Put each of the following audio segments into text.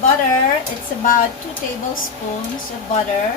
butter, it's about 2 tablespoons of butter.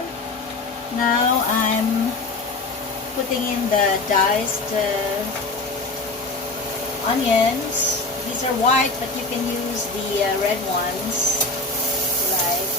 Now I'm putting in the diced onions. These are white, but you can use the red ones, right?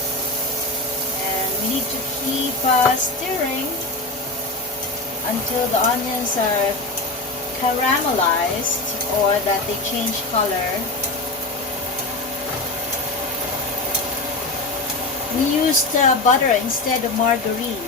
And we need to keep stirring until the onions are caramelized or that they change color. We used butter instead of margarine,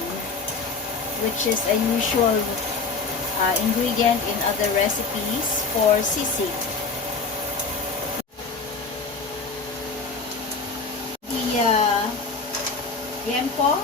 which is a usual ingredient in other recipes for sisig. The liempo,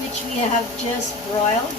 which we have just broiled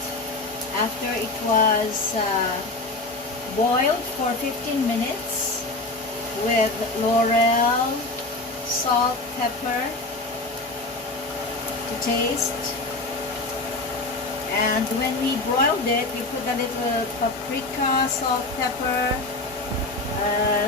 after it was boiled for 15 minutes with laurel, salt, pepper to taste. And when we broiled it, we put a little paprika, salt, pepper,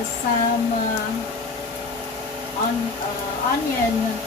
some onion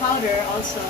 powder also.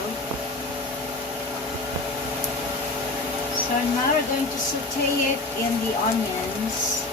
So now we're going to saute it in the onions.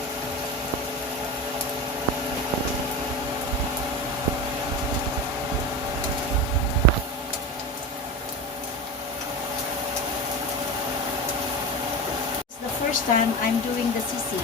It's the first time I'm doing the sisig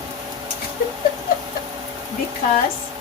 because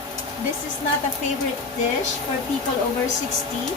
this is not a favorite dish for people over 60,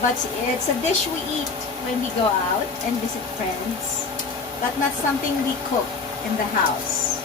but it's a dish we eat when we go out and visit friends, but not something we cook in the house.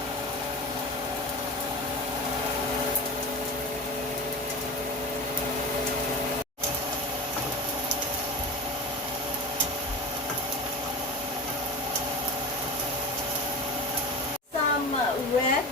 Some red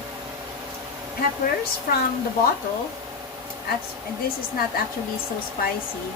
peppers from the bottle. And this is not actually so spicy,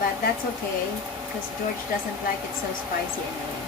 but that's okay because George doesn't like it so spicy anyway.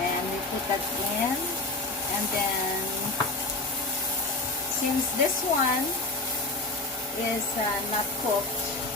And we put that in, and then since this one is not cooked,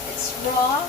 it's raw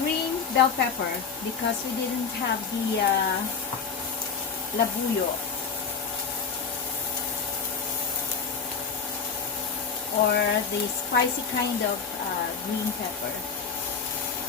green bell pepper because we didn't have the labuyo or the spicy kind of green pepper.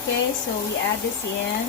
Okay, so we add this in.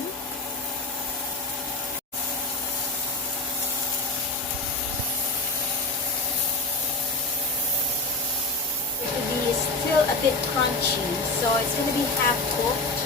It will be still a bit crunchy, so it's going to be half cooked.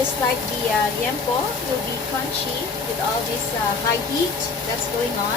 Just like the liempo will be crunchy with all this high heat that's going on.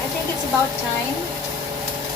I think it's about time.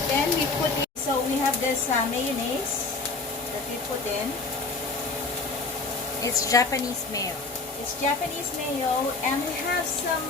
Then we put in, so we have this mayonnaise that we put in. It's Japanese mayo. It's Japanese mayo, and we have some,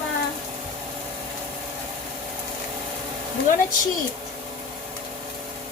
we're gonna cheat.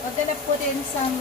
We're gonna put in some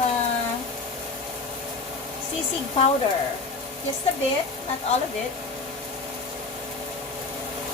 sisig powder. Just a bit, not all of it.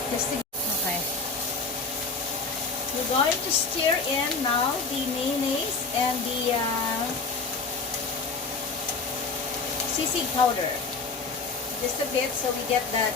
Just a bit. Okay. We're going to stir in now the mayonnaise and the sisig powder. Just a bit so we get that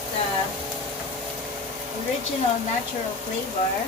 original natural flavor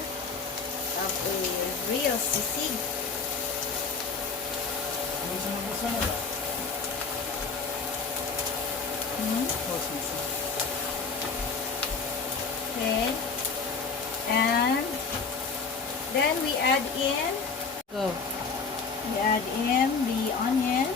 of a real sisig. Okay, and then we add in, we add in the onion.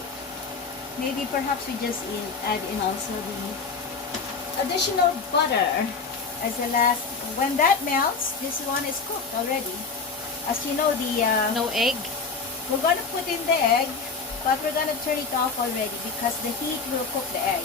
Maybe perhaps we just add in also the additional butter as a last. When that melts, this one is cooked already. As you know, the No egg? we're going to put in the egg, but we're going to turn it off already because the heat will cook the egg.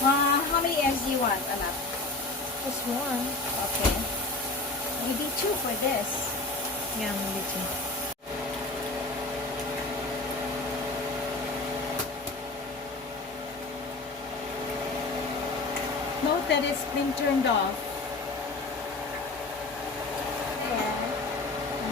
How many eggs do you want, Anak? Just one. Okay. Maybe 2 for this. Yeah, maybe 2. Note that it's been turned off. Yeah.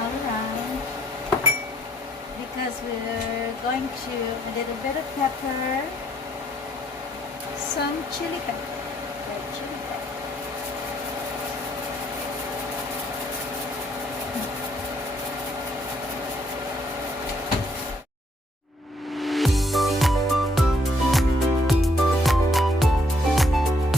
All around. because we're going to a little bit of pepper, some chili pepper.